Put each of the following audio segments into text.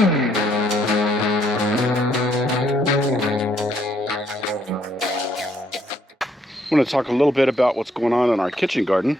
I want to talk a little bit about what's going on in our kitchen garden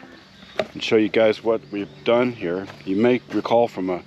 and show you guys what we've done here. You may recall from a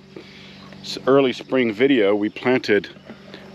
early spring video, we planted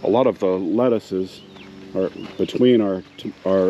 a lot of the lettuces between our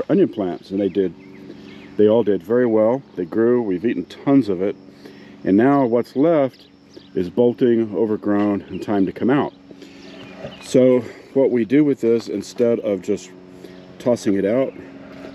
onion plants, and they all did very well. They grew, we've eaten tons of it, and now what's left is bolting, overgrown, and time to come out. So what we do with this, instead of just tossing it out,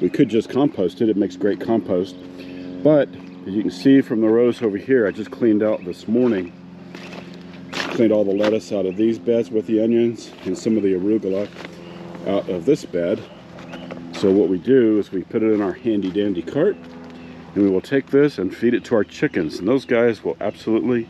we could just compost it. It makes great compost. But as you can see from the rows over here, I just cleaned out this morning. Cleaned all the lettuce out of these beds with the onions and some of the arugula out of this bed. So what we do is we put it in our handy dandy cart, and we will take this and feed it to our chickens. And those guys will absolutely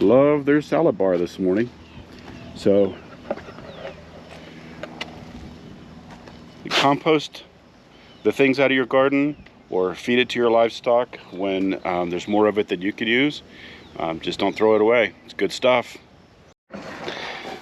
love their salad bar this morning. So you compost the things out of your garden or feed it to your livestock when there's more of it than you could use. Just don't throw it away. It's good stuff.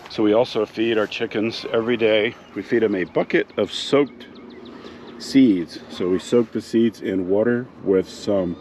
So we also feed our chickens every day. We feed them a bucket of soaked seeds. So we soak the seeds in water with some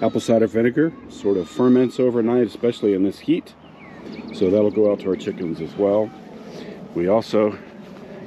apple cider vinegar. Sort of ferments overnight, especially in this heat. So that'll go out to our chickens as well. We also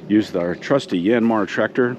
use our trusty Yanmar tractor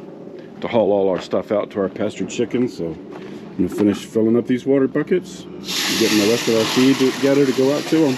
to haul all our stuff out to our pastured chickens. So I'm going to finish filling up these water buckets, getting the rest of our feed together to go out to them.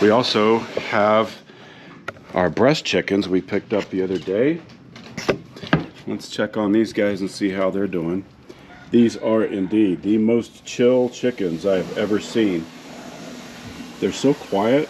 We also have our breast chickens we picked up the other day. Let's check on these guys and see how they're doing. These are indeed the most chill chickens I've ever seen. They're so quiet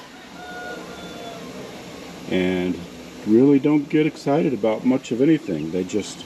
and really don't get excited about much of anything. They're just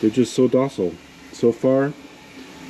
so docile. So far,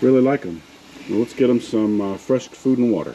really like them. Well, let's get them some fresh food and water.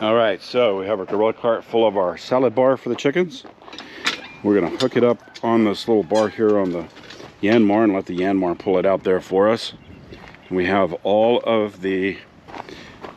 All right, so we have our gorilla cart full of our salad bar for the chickens. We're gonna hook it up on this little bar here on the Yanmar and let the Yanmar pull it out there for us. And we have all of the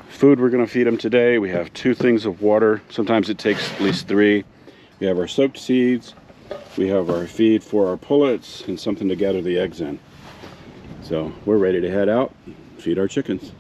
food we're going to feed them today. We have 2 things of water. Sometimes it takes at least 3. We have our soaked seeds. We have our feed for our pullets and something to gather the eggs in. So we're ready to head out, feed our chickens.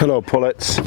Hello, pullets.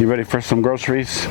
You ready for some groceries?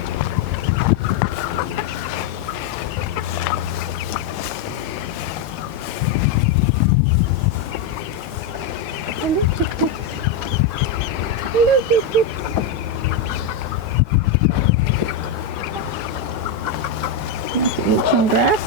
Eat some grass.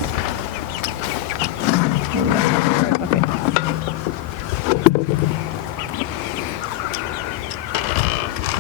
Okay.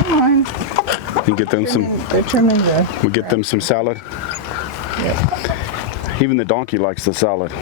Come on. And get them we get them some salad. Yep. Even the donkey likes the salad.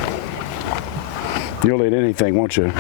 You'll eat anything, won't you?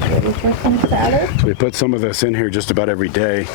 Ready for some salad? We put some of this in here just about every day,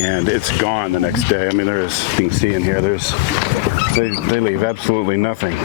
and it's gone the next day. I mean, there's, you can see in here, they leave absolutely nothing.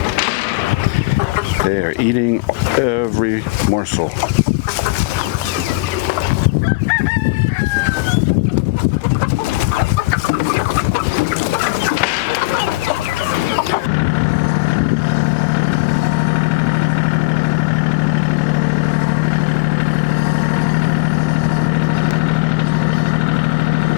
They are eating every morsel.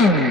Okay.